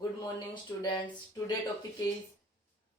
Good morning, students. Today topic is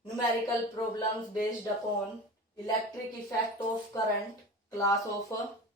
numerical problems based upon electric effect of current, class of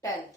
10th.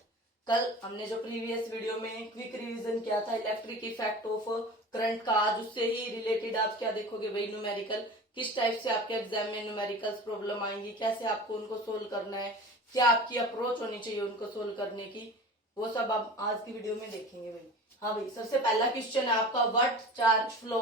कल हमने जो previous video में quick revision किया था electric effect of current का, आज उससे ही रिलेटेड आप क्या देखोगे भाई, न्यूमेरिकल किस टाइप से आपके एग्जाम में न्यूमेरिकल्स प्रॉब्लम आएंगी, कैसे आपको उनको सोल्व करना है, क्या आपकी अप्रोच होनी चाहिए उनको सोल्व करने की, वो सब आप आज की वीडियो में देखेंगे भाई। हाँ भाई, सबसे पहला क्वेश्चन है आपका, what charge flow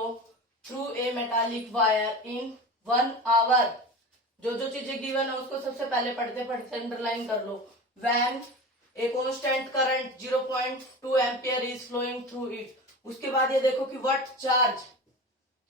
through a metallic wire in 1 hour. जो चीजें गिवन है उसको सबसे पहले पढ़ते पढ़ते अंडरलाइन कर लो। When a constant current 0.2 ampere is flowing through it. उसके बाद ये देखो कि व्हाट चार्ज,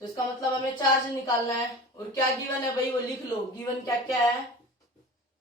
तो इसका मतलब हमें चार्ज निकालना है। और क्या गिवन है भाई वो लिख लो। गिवन क्या क्या है,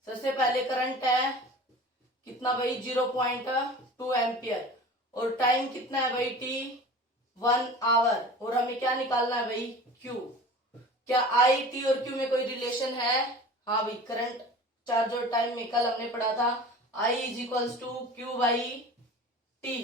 सबसे पहले करंट है कितना भाई, 0.2 एम्पियर, और टाइम कितना है भाई, टी 1 आवर। और हमें क्या निकालना है भाई, क्यू। क्या आई टी और क्यू में कोई रिलेशन है? हाँ भाई, करंट चार्ज और टाइम में कल हमने पढ़ा था I is equals to Q by T.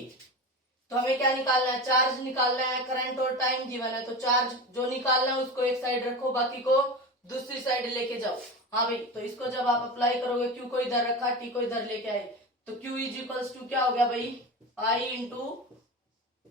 तो हमें क्या निकालना है, चार्ज निकालना है। करंट और टाइम गिवन है तो चार्ज जो निकालना है उसको एक साइड रखो, बाकी को दूसरी साइड लेके जाओ। हाँ भाई, तो इसको जब आप अप्लाई करोगे, क्यू को इधर रखा, टी को इधर लेके आए, तो क्यू इज इक्वल्स टू क्या हो गया भाई, आई इंटू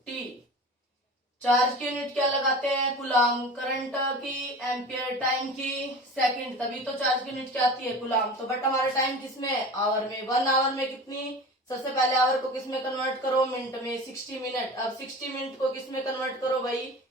टी। चार्ज की यूनिट क्या लगाते हैं, कूलाम। करंट की एम्पियर, टाइम की सेकंड, तभी तो चार्ज की यूनिट क्या आती है, कूलाम। तो बट हमारा टाइम किसमें है, आवर में। 1 आवर में कितनी, सबसे पहले आवर को किसमें कन्वर्ट करो, मिनट में, 60 मिनट। अब 60 मिनट को किसमें कन्वर्ट करो भाई,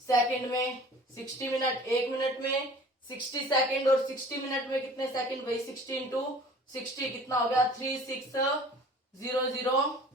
सेकंड में। 60 मिनट 1 मिनट में, 60 सेकंड, और 60 मिनट में कितने सेकंड भाई, 60 इंटू 60 कितना हो गया, 3600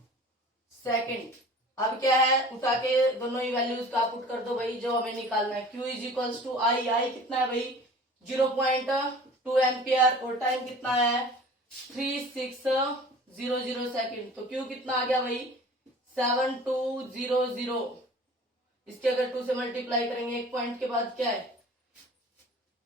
सेकंड। अब क्या है, उठा के दोनों ही वैल्यूज का पुट कर दो भाई, जो हमें निकालना है। Q इज इक्वल्स टू आई। आई कितना है भाई, 0.2 एम्पियर, और टाइम कितना है 3600 सेकंड। तो Q कितना आ गया भाई, 7200। इसके अगर 2 से मल्टीप्लाई करेंगे, एक पॉइंट के बाद क्या है,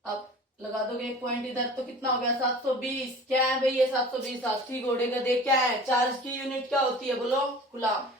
अब लगा दोगे एक पॉइंट इधर, तो कितना हो गया 720। क्या है भाई ये 720, हाथी घोड़े गधे क्या है, चार्ज की यूनिट क्या होती है बोलो, कूलाम।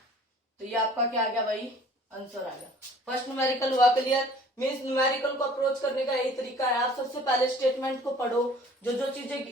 तो ये आपका क्या आ गया भाई, आंसर आ गया। फर्स्ट न्यूमेरिकल हुआ क्लियर। मीन्स न्यूमेरिकल को अप्रोच करने का यही तरीका है, आप सबसे पहले स्टेटमेंट को पढ़ो, जो चीजें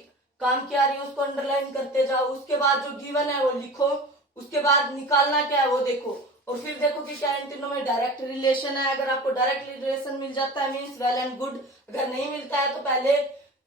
काम की आ रही है उसको अंडरलाइन करते जाओ, उसके बाद जो गिवन है वो लिखो, उसके बाद निकालना क्या है वो देखो, और फिर देखो कि क्या इन तीनों में डायरेक्ट रिलेशन है। अगर आपको डायरेक्ट रिलेशन मिल जाता है मीन्स वेल एंड गुड, अगर नहीं मिलता है तो पहले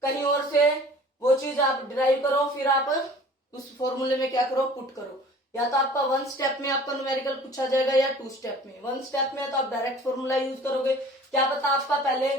कहीं और से वो चीज आप डिराइव करो, फिर आप उस फॉर्मूले में क्या करो, पुट करो। या तो आपका 1 स्टेप में आपका न्यूमेरिकल पूछा जाएगा, या 2 स्टेप में। 1 स्टेप में तो आप डायरेक्ट फॉर्मूला यूज करोगे, क्या पता आपका पहले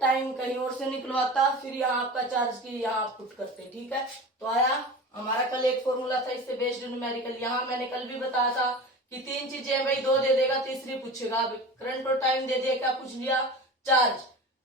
टाइम कहीं और से निकलवाता, फिर यहाँ आपका चार्ज की यहाँ पुट करते, ठीक है। तो आया हमारा कल एक फॉर्मूला था इससे बेस्ड न्यूमेरिकल। यहाँ मैंने कल भी बताया था कि 3 चीजें भाई, 2 दे देगा, तीसरी पूछेगा। करंट और टाइम दे दिया, क्या पूछ लिया, चार्ज।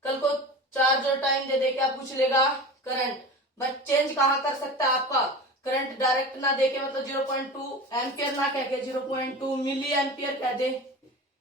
कल को चार्ज और टाइम दे दे, क्या पूछ लेगा, करंट। बट चेंज कहाँ कर सकता है आपका, करंट डायरेक्ट ना देके, मतलब 0.2 एम्पियर ना कह के 0.2 मिली एम्पियर कह दे,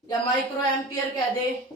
या माइक्रो एम्पियर कह दे।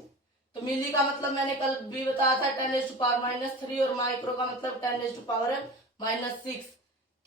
तो मिली का मतलब मैंने कल भी बताया था 10⁻³ और माइक्रो का मतलब 10⁻⁻6।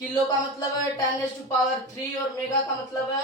किलो का मतलब है 10⁻³ और मेगा का मतलब है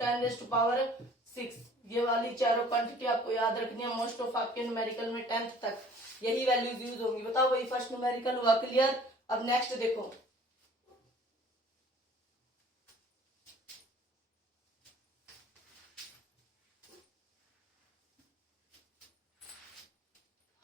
10⁻6। ये वाली चारों क्वांटिटी आपको याद रखनी है। मोस्ट ऑफ आपके न्यूमेरिकल में 10th तक यही वैल्यूज यूज होंगी। बताओ वही फर्स्ट न्यूमेरिकल हुआ क्लियर। अब नेक्स्ट देखो,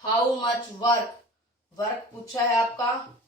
हाउ मच वर्क पूछा है आपका,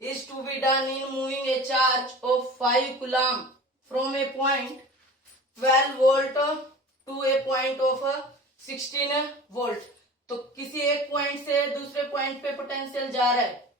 is to be done in moving a charge of 5 coulomb from a point 12 volt to a point of 16 volt. तो किसी एक पॉइंट से दूसरे पॉइंट पे पोटेंशियल जा रहा है,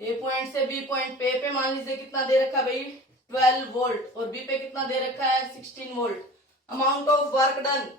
ए पॉइंट से बी पॉइंट पे मान लीजिए कितना दे रखा भाई 12 वोल्ट, और बी पे कितना दे रखा है 16 volt. Amount of work done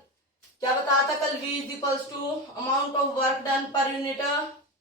क्या बताया था कल, V is equals to amount of work done per unit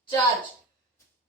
charge.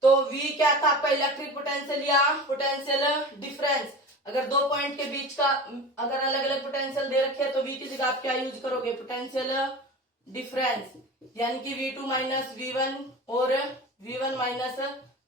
तो V क्या था आपका, इलेक्ट्रिक पोटेंशियल या पोटेंशियल डिफरेंस। अगर 2 पॉइंट के बीच का अगर अलग अलग पोटेंशियल दे रखे हैं तो V की जगह आप क्या यूज करोगे, पोटेंशियल डिफरेंस, यानी कि V2 माइनस V1 और V1 माइनस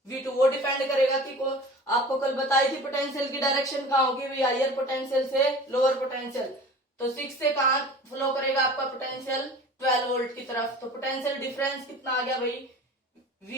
V2। वो डिपेंड करेगा कि आपको कल बताई थी पोटेंशियल की डायरेक्शन कहाँ होगी भाई, हायर पोटेंशियल से लोअर पोटेंशियल। तो 6 से कहाँ फ्लो करेगा आपका पोटेंशियल, 12 वोल्ट की तरफ। तो पोटेंशियल डिफरेंस कितना आ गया भाई, V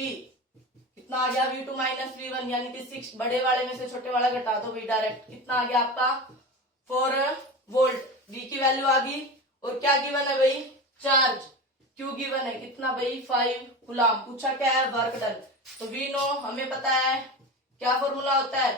कितना आ गया, V2 माइनस V1, यानी कि 6, बड़े वाले में से छोटे वाला घटा दो भाई डायरेक्ट, कितना आ गया आपका 4 वोल्ट। V की वैल्यू आ गई, और क्या गिवन है भाई, चार्ज Q गिवन है, कितना भाई 5 कूलम। पूछा क्या है, वर्क डन। तो V नो हमें पता है क्या फॉर्मूला होता है,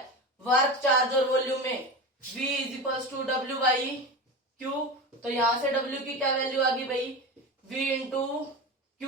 वर्क चार्ज और वॉल्यूम में V is equals to W by Q। तो यहां से W की क्या वैल्यू आ गई भाई, V इंटू Q।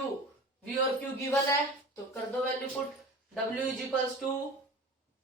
V और Q गिवन है तो कर दो value put. W is equals to,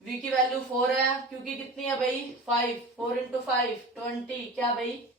V की वैल्यू 4 है, Q की कितनी है भाई 5, 4 इंटू 5 20, क्या भाई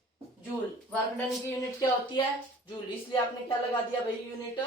जूल। वर्क डन की यूनिट क्या होती है, जूल, इसलिए आपने क्या लगा दिया भाई, यूनिट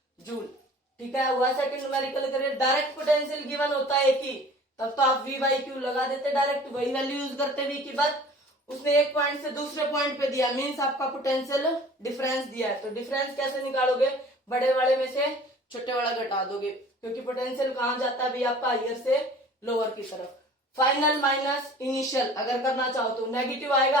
जूल। ठीक है, हुआ second numerical career. Direct potential given होता है एक ही, तब तो आप V बाई Q लगा देते डायरेक्ट, वही वैल्यू यूज करते V की। बात उसने एक पॉइंट से दूसरे पॉइंट पे दिया, मीन्स आपका पोटेंशियल डिफरेंस दिया है। तो डिफरेंस कैसे निकालोगे, बड़े वाले में से छोटे वाला घटा दोगे, क्योंकि पोटेंशियल कहां जाता है भाई आपका, हायर से लोअर की तरफ। फाइनल माइनस इनिशियल अगर करना चाहो तो नेगेटिव आएगा,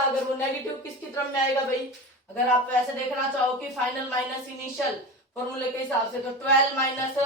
अगर वो नेगेटिव किसकी तरफ में आएगा भाई, अगर आप ऐसे देखना चाहो कि फाइनल माइनस इनिशियल फॉर्मूले के हिसाब से, तो 12 माइनस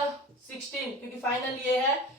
16, क्योंकि फाइनल ये है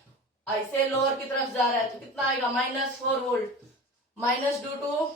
ऐसे लोअर की तरफ जा रहा है, तो कितना आएगा -4 volt. Minus due to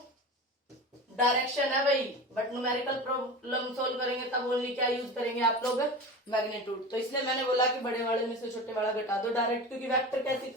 direction है भाई, बट न्यूमेरिकल प्रॉब्लम सोल्व करेंगे तब ओनली क्या यूज करेंगे आप लोग, मैग्नीट्यूड। तो इसलिए मैंने बोला कि बड़े वाले में से छोटे वाला घटा दो डायरेक्ट, क्योंकि वेक्टर कैसी,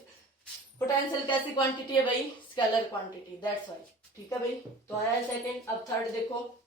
पोटेंशियल कैसी क्वांटिटी है भाई, स्केलर क्वांटिटी, दैट्स व्हाई। ठीक है भाई, तो आया है सेकंड। अब थर्ड देखो,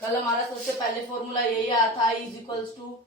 कल हमारा सबसे पहले फॉर्मूला यही आया था, I is equals to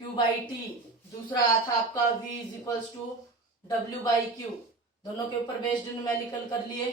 Q by T. दूसरा आया था आपका V is equals to W by Q। दोनों के ऊपर बेस्ड न्यूमेरिकल कर लिए।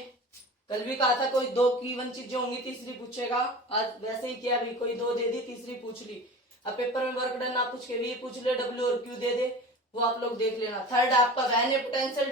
कल भी कहा था कोई 2 गिवन चीजें होंगी, तीसरी पूछेगा, आज वैसे ही किया भी, कोई 2 दे दी, तीसरी पूछ ली। अब पेपर में वर्क डन ना पूछ के V पूछ ले, W और Q दे दे, वो आप लोग देख लेना। थर्ड आपका when a potential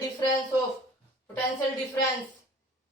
difference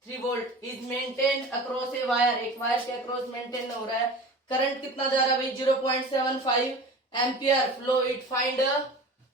3 volt is maintained across a wire, एक वायर के अक्रॉस मेंटेन हो रहा है, करंट कितना जा रहा है भाई 0.75 ampere flow, it find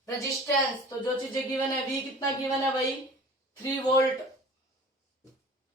resistance. तो जो चीजें गिवन है, V कितना गिवन है भाई 3 वोल्ट,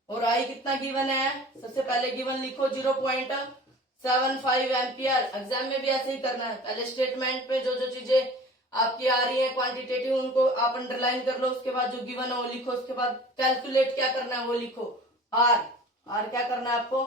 और I कितना गिवन है, सबसे पहले गिवन लिखो 0.75 एम्पियर। एग्जाम में भी ऐसे ही करना है, पहले स्टेटमेंट पे जो जो चीजें आपकी आ रही है क्वांटिटेटिव, उनको आप अंडरलाइन कर लो, उसके बाद जो गिवन है वो लिखो, उसके बाद कैलकुलेट क्या करना है वो लिखो, आर क्या करना है आपको,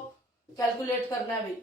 कैलकुलेट करना है भाई।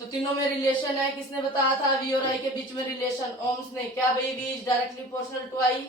तो तीनों में रिलेशन है, किसने बताया था, V और I के बीच में रिलेशन, ओम्स ने। क्या भाई, V is directly proportional to I,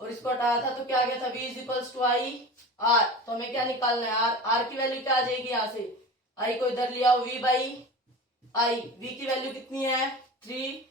और इसको हटाया था तो क्या आ गया था, V is equals to I R। तो हमें क्या निकालना है, R की वैल्यू क्या आ जाएगी, यहाँ से I को इधर लिया, V बाई I। V की वैल्यू कितनी है 3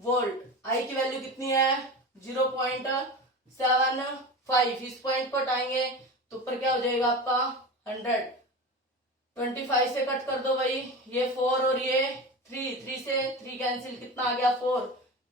वोल्ट, I की वैल्यू कितनी है 0.75। इस पॉइंट को हटाएंगे तो ऊपर क्या हो जाएगा आपका 100। 25 से कट कर दो भाई, ये 4 और ये 3 से 3 कैंसिल, कितना आ गया 4।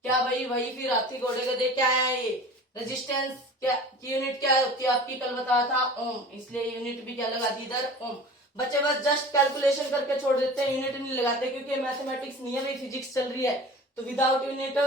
क्या भाई, वही फिर हाथी घोड़े का देख क्या आया, ये रेजिस्टेंस क्या की यूनिट क्या होती है आपकी, कल बताया था ओम, इसलिए यूनिट भी क्या लगा दी इधर ओम। बच्चे बस जस्ट कैलकुलेशन करके छोड़ देते हैं, यूनिट नहीं लगाते, क्योंकि मैथमेटिक्स नहीं है भाई, फिजिक्स चल रही है। तो विदाउट यूनिट,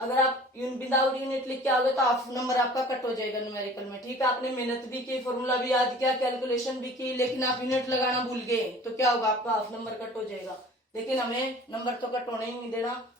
अगर आप विदाउट यूनिट लिख के आओगे तो हाफ नंबर आपका कट हो जाएगा न्यूमेरिकल में। ठीक है, आपने मेहनत भी की, फॉर्मूला भी याद किया, कैलकुलेशन भी की, लेकिन आप यूनिट लगाना भूल गए तो क्या होगा, आपका हाफ नंबर कट हो जाएगा। लेकिन हमें नंबर तो कट होने ही नहीं देना,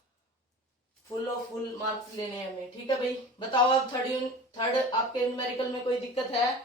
फुल मार्क्स लेने हैं हमें। ठीक है भाई, बताओ अब थर्ड आपके न्यूमेरिकल में कोई दिक्कत है,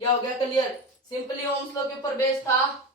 या हो गया क्लियर। सिंपली ओम्स लॉ के ऊपर बेस था,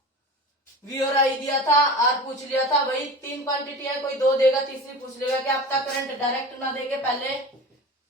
V और I दिया था, R पूछ लिया था भाई, 3 क्वांटिटी है, कोई 2 देगा, तीसरी पूछ लेगा कि आपका करंट डायरेक्ट ना देके पहले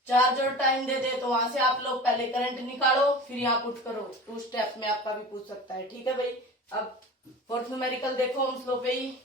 चार्ज और टाइम दे दे, तो वहां से आप लोग पहले करंट निकालो फिर यहाँ पुट करो, 2 स्टेप में आपका भी पूछ सकता है। ठीक है भाई, अब फोर्थ न्यूमेरिकल देखो ओम्स लॉ पे ही,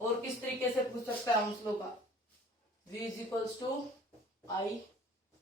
और किस तरीके से पूछ सकता है ओम्स लॉ का, V is equals to I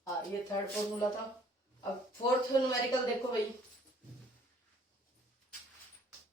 R, ये थर्ड फॉर्मूला था। अब फोर्थ न्यूमेरिकल देखो भाई,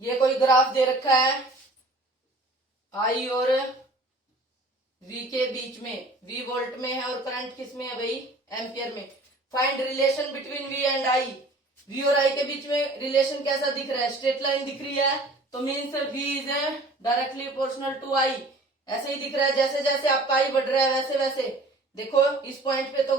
ये कोई ग्राफ दे रखा है I और V के बीच में, V वोल्ट में है और करंट किस में है भाई, एम्पियर में। Find relation between V and I। V और I के बीच में रिलेशन कैसा दिख रहा है, स्ट्रेट लाइन दिख रही है, तो means V is directly proportional to I, ऐसे ही दिख रहा है। जैसे जैसे आपका I बढ़ रहा है वैसे वैसे देखो, इस पॉइंट पे तो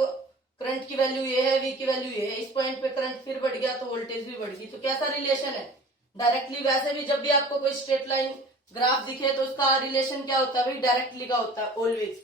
करंट की वैल्यू ये है, V की वैल्यू ये है, इस पॉइंट पे करंट फिर बढ़ गया तो वोल्टेज भी बढ़ गई। तो कैसा रिलेशन है? डायरेक्टली। वैसे भी जब भी आपको कोई स्ट्रेट लाइन ग्राफ दिखे तो उसका रिलेशन क्या होता है भाई? डायरेक्टली का होता है ऑलवेज।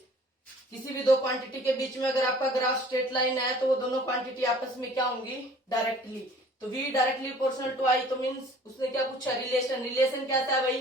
किसी भी दो क्वांटिटी के बीच में अगर आपका ग्राफ स्ट्रेट लाइन है तो वो दोनों क्वांटिटी आपस में क्या होंगी? डायरेक्टली। तो V directly proportional to I, तो मीन्स उसने क्या पूछा? रिलेशन। रिलेशन कैसा है भाई?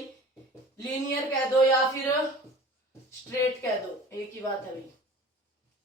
लीनियर कह दो या फिर स्ट्रेट कह दो, एक ही बात है भाई।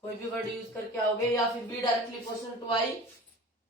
कोई भी वर्ड यूज करके आओगे, या फिर V directly proportional to I,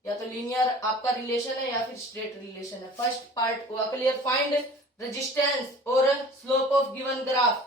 या तो लीनियर आपका रिलेशन है या फिर स्ट्रेट रिलेशन है। फर्स्ट पार्ट हुआ क्लियर। फाइंड रेजिस्टेंस और slope of given graph.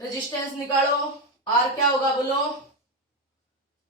Resistance निकालो। R क्या होगा बोलो?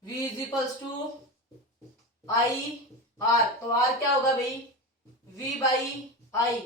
V is equals to I R। तो R क्या होगा भाई? V by I।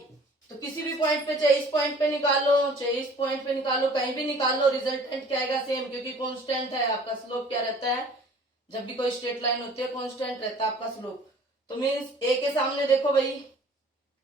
तो किसी भी पॉइंट पे, चाहे इस पॉइंट पे निकालो चाहे इस पॉइंट पे निकालो, कहीं भी निकालो, रिजल्टेंट क्या आएगा? सेम, क्योंकि कांस्टेंट है आपका। स्लोप क्या रहता है? जब भी कोई स्ट्रेट लाइन होती है कांस्टेंट रहता है आपका स्लोप। तो मीन्स A के सामने देखो भाई,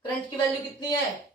करंट की वैल्यू कितनी है?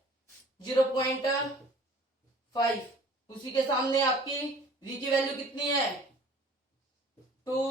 0.5। उसी के सामने आपकी V की वैल्यू कितनी है? 2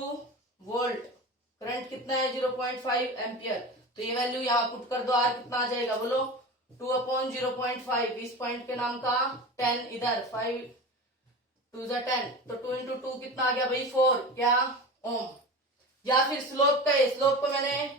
वोल्ट। करंट कितना है? 0.5 एम्पियर। तो ये वैल्यू यहाँ पुट कर दो। R कितना आ जाएगा बोलो? 2/0.5। इस पॉइंट के नाम का 10, इधर 5 2 10, तो 2 into 2 कितना आ गया भाई? 4 क्या? ओम। या फिर स्लोप का है, स्लोप को मैंने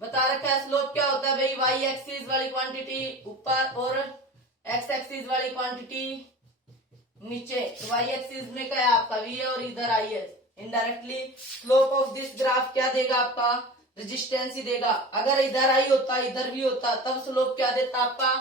बता रखा है। स्लोप क्या होता है भाई? वाई एक्सिस वाली क्वांटिटी ऊपर और एक्स एक्सिस वाली क्वांटिटी नीचे। वाई एक्सिस में क्या है आपका? V है और इधर I है। Indirectly slope of this graph क्या देगा आपका? रेजिस्टेंस ही देगा। अगर इधर I होता इधर V होता तब स्लोप क्या देता आपका?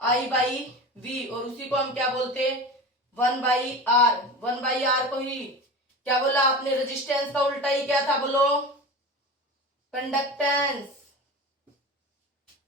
I by V। और उसी को हम क्या बोलते? 1/R। 1/R को ही क्या बोला आपने? रेजिस्टेंस का उल्टा ही क्या था बोलो? कंडक्टेंस।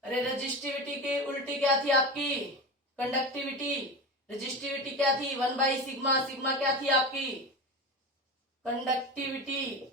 अरे रेजिस्टिविटी की उल्टी क्या थी आपकी? कंडक्टिविटी। रेजिस्टिविटी क्या थी? 1/सिग्मा। सिग्मा क्या थी आपकी? कंडक्टिविटी।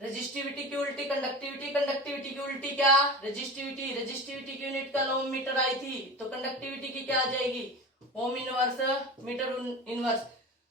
रेजिस्टिविटी की उल्टी कंडक्टिविटी, कंडक्टिविटी की उल्टी क्या? रेजिस्टिविटी। रेजिस्टिविटी की यूनिट कल ओम मीटर आई थी, तो कंडक्टिविटी की क्या आ जाएगी? Ohm inverse metre inverse.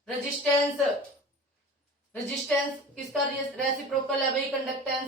Resistance. Resistance किसका रेसिप्रोकल है भाई? कंडक्टेंस